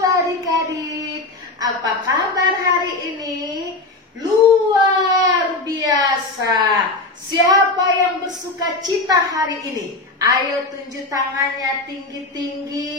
adik-adik, apa kabar hari ini? Luar biasa. Siapa yang bersuka cita hari ini? Ayo tunjuk tangannya tinggi-tinggi.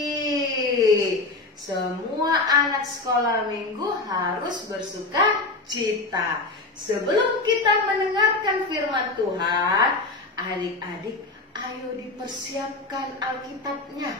Semua anak sekolah minggu harus bersuka cita. Sebelum kita mendengarkan firman Tuhan, adik-adik, ayo dipersiapkan Alkitabnya.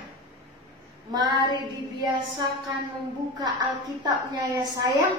Mari dibiasakan membuka Alkitabnya ya sayang.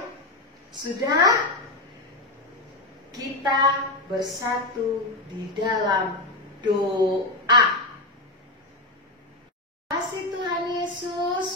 Sudah? Kita bersatu di dalam doa. Terima kasih Tuhan Yesus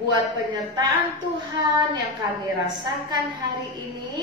buat penyertaan Tuhan yang kami rasakan hari ini,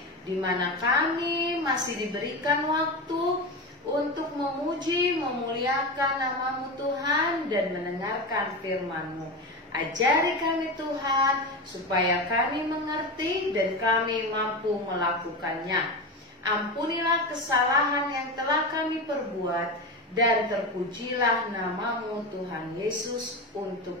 di mana kami masih diberikan waktu untuk memuji, memuliakan nama-Mu Tuhan dan mendengarkan firman-Mu. Ajari kami Tuhan supaya kami mengerti dan kami mampu melakukannya. Ampunilah kesalahan yang telah kami perbuat dan terpujilah nama-Mu Tuhan Yesus untuk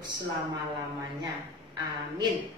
selama-lamanya. Amin.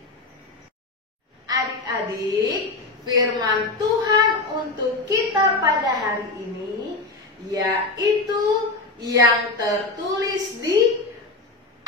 Adik-adik, firman Tuhan untuk kita pada hari ini yaitu yang tertulis di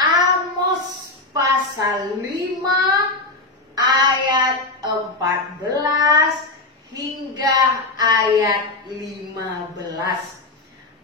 Amos pasal 5 ayat 14 hingga ayat 15.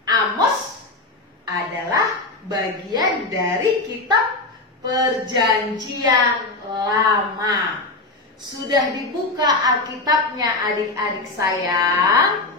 Amos adalah bagian dari kitab Perjanjian Lama. Sudah dibuka Alkitabnya adik-adik sayang?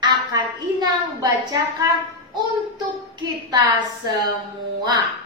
Akan Inang bacakan untuk kita semua.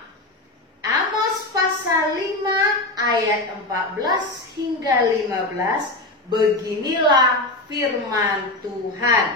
Amos pasal 5 ayat 14 hingga 15. Beginilah firman Tuhan.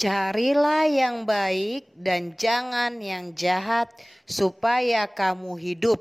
Carilah yang baik dan jangan yang jahat, supaya kamu hidup.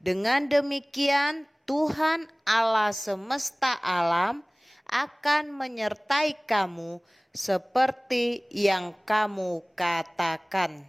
Dengan demikian Tuhan Allah semesta alam akan menyertai kamu seperti yang kamu katakan.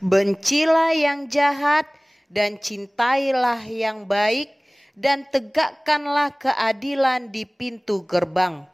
Bencilah yang jahat dan cintailah yang baik, dan tegakkanlah keadilan di pintu gerbang.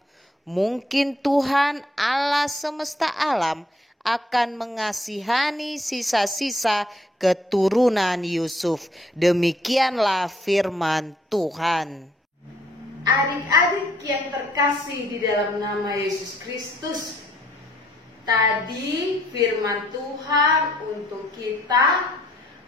Mungkin Tuhan Allah semesta alam akan mengasihani sisa-sisa keturunan Yusuf. Demikianlah firman Tuhan. Adik-adik yang terkasih di dalam nama Yesus Kristus, tadi firman Tuhan untuk kita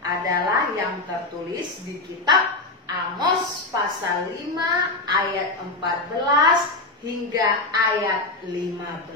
adalah yang tertulis di kitab Amos pasal 5 ayat 14 hingga ayat 15.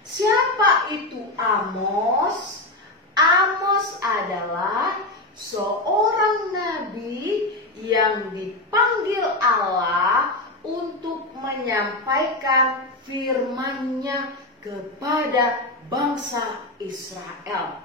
Siapa itu Amos? Amos adalah seorang nabi yang dipanggil Allah untuk menyampaikan firman-Nya kepada bangsa Israel.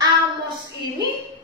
Amos ini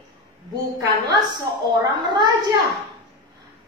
bukanlah seorang raja.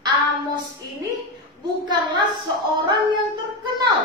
Amos ini bukanlah seorang yang terkenal.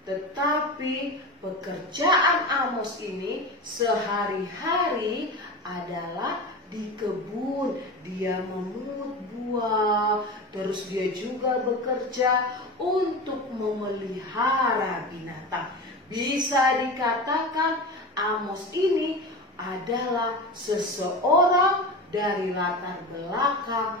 Tetapi pekerjaan Amos ini sehari-hari adalah di kebun. Dia memungut buah, terus dia juga bekerja untuk memelihara binatang. Bisa dikatakan Amos ini adalah seseorang dari latar belakang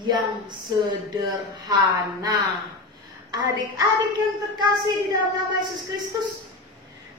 yang sederhana. Adik-adik yang terkasih di dalam nama Yesus Kristus,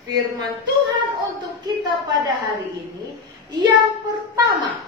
firman Tuhan untuk kita pada hari ini yang pertama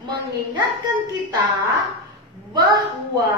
mengingatkan kita bahwa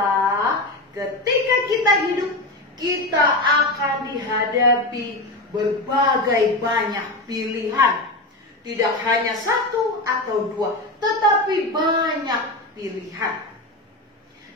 ketika kita hidup, kita akan dihadapi berbagai banyak pilihan. Tidak hanya satu atau dua, tetapi banyak pilihan.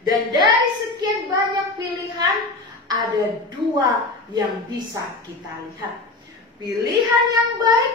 Dan dari sekian banyak pilihan, ada dua yang bisa kita lihat. Pilihan yang baik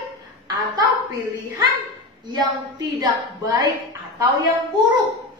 atau pilihan yang tidak baik atau yang buruk.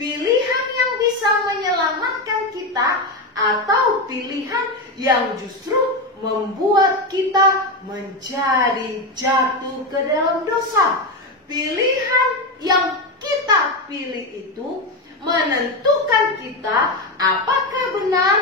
Pilihan yang bisa menyelamatkan kita atau pilihan yang justru membuat kita menjadi jatuh ke dalam dosa. Pilihan yang kita pilih itu menentukan kita apakah benar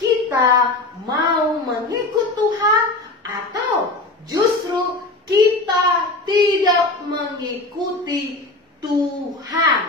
kita mau mengikut Tuhan atau justru kita tidak mengikuti Tuhan.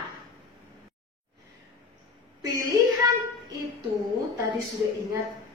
Pilihan itu tadi sudah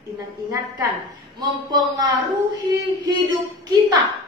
ingatkan mempengaruhi hidup kita.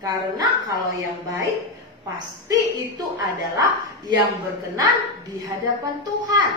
Karena kalau yang baik pasti itu adalah yang berkenan di hadapan Tuhan.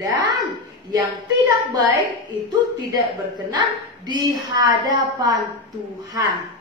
Dan yang tidak baik itu tidak berkenan di hadapan Tuhan.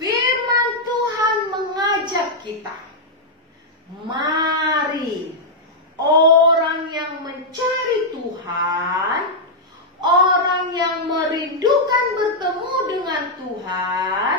Firman Tuhan mengajak kita, mari orang yang mencari Tuhan, orang yang merindukan bertemu dengan Tuhan,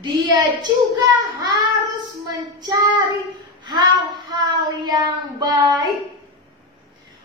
dia juga harus mencari hal-hal yang baik.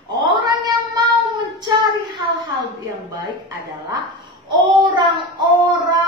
Orang yang mau mencari hal-hal yang baik adalah orang-orang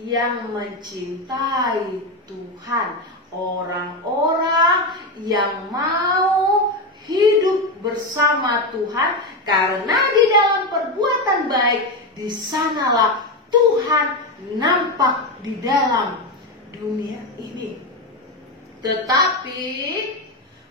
yang mencintai Tuhan. Orang-orang yang mau hidup bersama Tuhan, karena di dalam perbuatan baik di sanalah Tuhan nampak di dalam dunia ini. Tetapi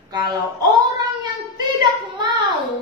kalau orang yang tidak mau,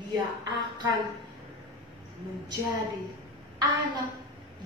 dia akan menjadi anak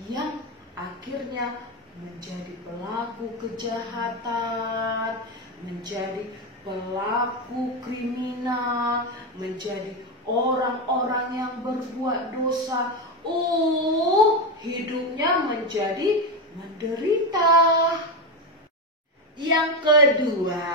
yang akhirnya menjadi pelaku kejahatan, menjadi pelaku kriminal, menjadi orang-orang yang berbuat dosa. Hidupnya menjadi menderita. Yang kedua,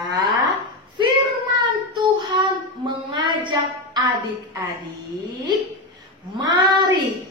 firman Tuhan mengajak adik-adik, mari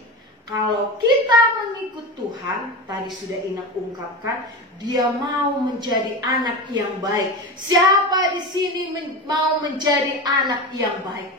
kalau kita mengikut Tuhan, tadi sudah Ina ungkapkan, dia mau menjadi anak yang baik. Siapa di sini mau menjadi anak yang baik?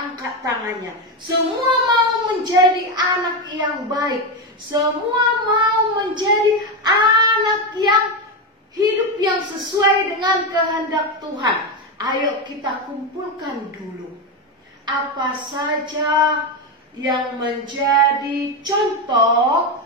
Angkat tangannya. Semua mau menjadi anak yang baik. Semua mau menjadi anak yang hidup yang sesuai dengan kehendak Tuhan. Ayo kita kumpulkan dulu apa saja yang menjadi contoh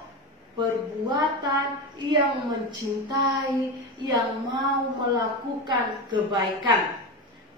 perbuatan yang mencintai, yang mau melakukan kebaikan.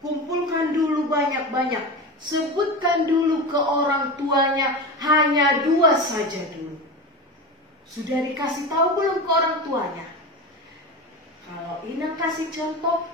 Kumpulkan dulu banyak-banyak. Sebutkan dulu ke orang tuanya, hanya 2 saja dulu. Sudah dikasih tahu belum ke orang tuanya? Kalau Ina kasih contoh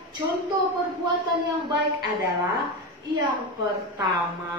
perbuatan yang baik adalah yang pertama,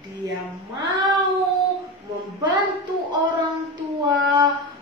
dia mau membantu orang tua,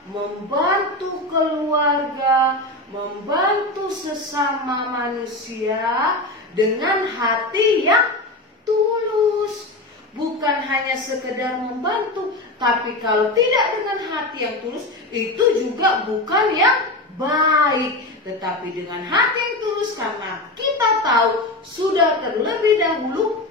membantu keluarga, membantu sesama manusia dengan hati yang tulus. Bukan hanya sekedar membantu, tapi kalau tidak dengan hati yang tulus, itu juga bukan yang baik. Tetapi dengan hati yang tulus, karena kita tahu sudah terlebih dahulu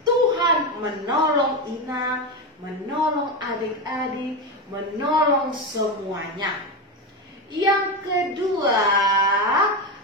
Tuhan menolong Ina, menolong adik-adik, menolong semuanya. Yang kedua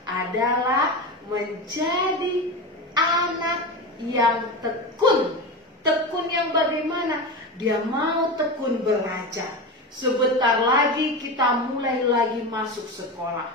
adalah menjadi anak yang tekun. Tekun yang bagaimana? Dia mau tekun belajar. Sebentar lagi kita mulai lagi masuk sekolah.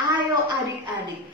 Ayo adik-adik,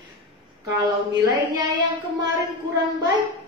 kalau nilainya yang kemarin kurang baik,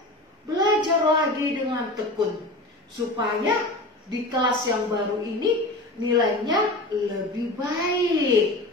belajar lagi dengan tekun. Supaya di kelas yang baru ini nilainya lebih baik.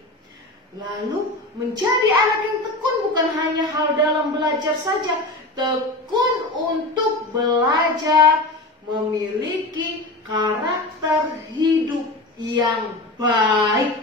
Lalu menjadi anak yang tekun bukan hanya hal dalam belajar saja. Tekun untuk belajar, memiliki karakter hidup yang baik.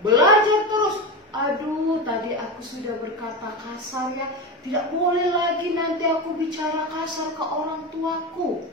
Belajar terus. Aduh, tadi aku sudah berkata kasar ya. Tidak boleh lagi nanti aku bicara kasar ke orang tuaku.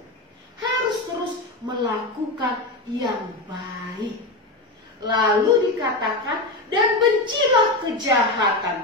Harus terus melakukan yang baik. Lalu dikatakan, dan bencilah kejahatan.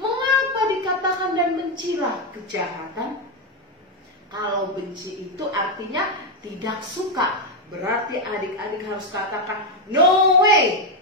Mengapa dikatakan dan bencilah kejahatan? Kalau benci itu artinya tidak suka. Berarti adik-adik harus katakan, no way.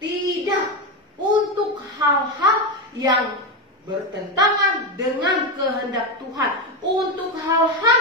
Tidak. untuk hal-hal yang bertentangan dengan kehendak Tuhan, untuk hal-hal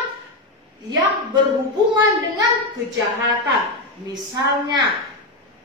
yang berhubungan dengan kejahatan. Misalnya,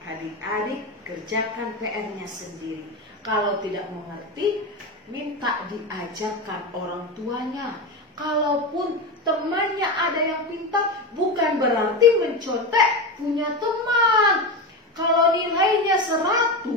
adik-adik kerjakan PR-nya sendiri. Kalau tidak mengerti, minta diajarkan orang tuanya. Kalaupun temannya ada yang pintar, bukan berarti mencontek punya teman. Kalau nilainya 100,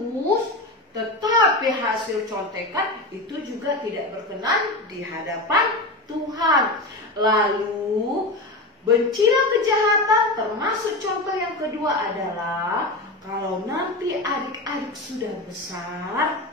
tetapi hasil contekan itu juga tidak berkenan di hadapan Tuhan. Lalu, bencilah kejahatan, termasuk contoh yang kedua adalah kalau nanti adik-adik sudah besar,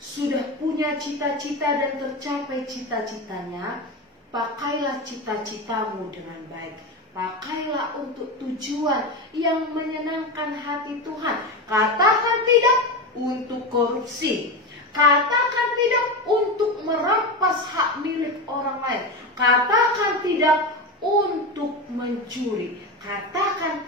sudah punya cita-cita dan tercapai cita-citanya, pakailah cita-citamu dengan baik. Pakailah untuk tujuan yang menyenangkan hati Tuhan. Katakan tidak untuk korupsi. Katakan tidak untuk merampas hak milik orang lain. Katakan tidak untuk mencuri. Katakan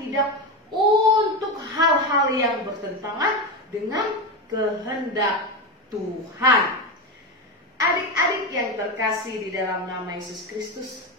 tidak untuk hal-hal yang bertentangan dengan kehendak Tuhan. Adik-adik yang terkasih di dalam nama Yesus Kristus,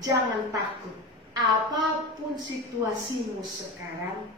jangan takut. Apapun situasimu sekarang,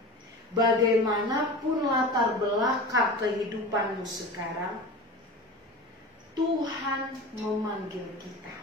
bagaimanapun latar belakang kehidupanmu sekarang, Tuhan memanggil kita.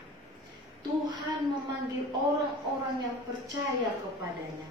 Tuhan memanggil orang-orang yang percaya kepadanya.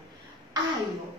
Ayo,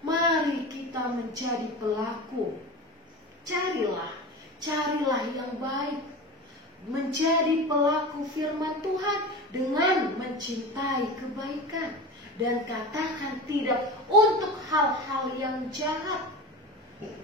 mari kita menjadi pelaku. Carilah yang baik. Menjadi pelaku firman Tuhan dengan mencintai kebaikan. Dan katakan tidak untuk hal-hal yang jahat.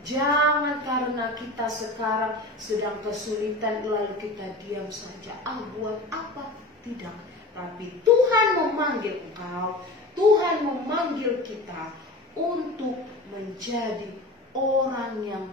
Jangan karena kita sekarang sedang kesulitan lalu kita diam saja. Buat apa? Tidak. Tapi Tuhan memanggil engkau. Tuhan memanggil kita untuk menjadi orang yang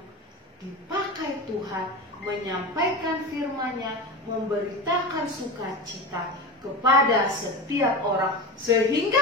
dipakai Tuhan, menyampaikan firman-Nya, memberitakan sukacita kepada setiap orang, sehingga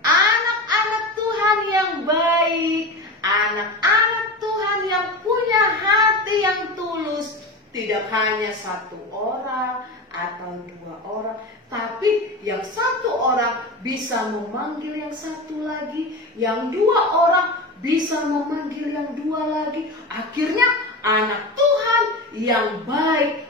anak-anak Tuhan yang baik, anak-anak Tuhan yang punya hati yang tulus, tidak hanya 1 orang atau 2 orang, tapi yang 1 orang bisa memanggil yang 1 lagi, yang 2 orang bisa memanggil yang 2 lagi. Akhirnya anak Tuhan yang baik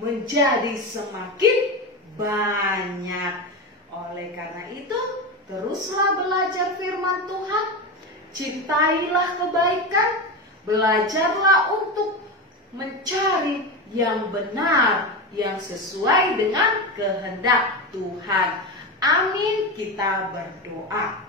menjadi semakin banyak. Oleh karena itu, teruslah belajar firman Tuhan, cintailah kebaikan, belajarlah untuk mencari yang benar, yang sesuai dengan kehendak Tuhan. Amin. Kita berdoa.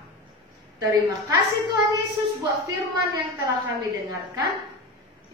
Terima kasih Tuhan Yesus buat firman yang telah kami dengarkan,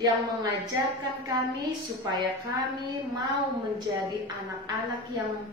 yang mengajarkan kami supaya kami mau menjadi anak-anak yang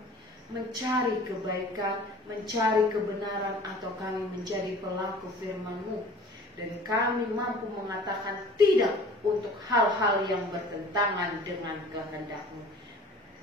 mencari kebaikan, mencari kebenaran, atau kami menjadi pelaku firman-Mu. Dan kami mampu mengatakan tidak untuk hal-hal yang bertentangan dengan kehendak-Mu.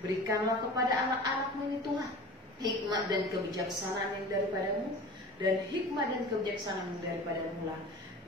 Berikanlah kepada anak-anak-Mu ini Tuhan hikmat dan kebijaksanaan yang daripada-Mu, dan hikmat dan kebijaksanaan daripada-Mu lah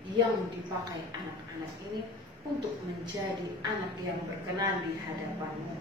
yang dipakai anak-anak ini untuk menjadi anak yang berkenan di hadapan-Mu.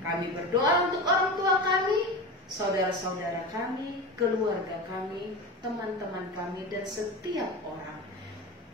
Kami berdoa untuk orang tua kami, saudara-saudara kami, keluarga kami, teman-teman kami, dan setiap orang.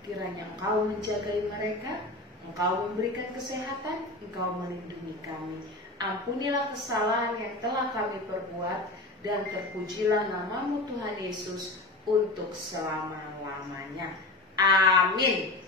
Kiranya Engkau menjagai mereka, Engkau memberikan kesehatan, Engkau melindungi kami. Ampunilah kesalahan yang telah kami perbuat, dan terpujilah nama-Mu Tuhan Yesus untuk selama-lamanya. Amin.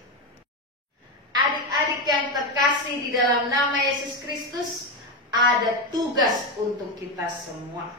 Adik-adik yang terkasih di dalam nama Yesus Kristus, ada tugas untuk kita semua.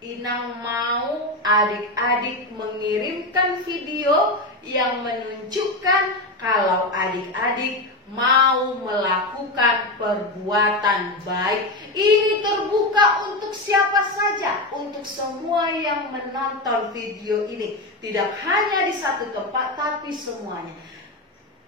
Inang mau adik-adik mengirimkan video yang menunjukkan kalau adik-adik mau melakukan perbuatan baik. Ini terbuka untuk siapa saja, untuk semua yang menonton video ini. Tidak hanya di satu tempat, tapi semuanya.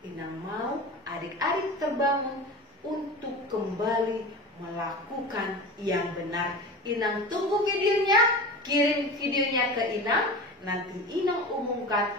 Inang mau adik-adik terbangun untuk kembali melakukan yang benar. Inang tunggu videonya, kirim videonya ke Inang. Nanti Inang umumkan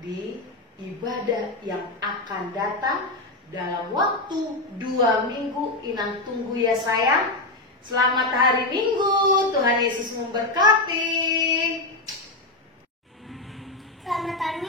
di ibadah yang akan datang dalam waktu 2 minggu. Inang tunggu ya sayang. Selamat hari Minggu, Tuhan Yesus memberkati. Selamat hari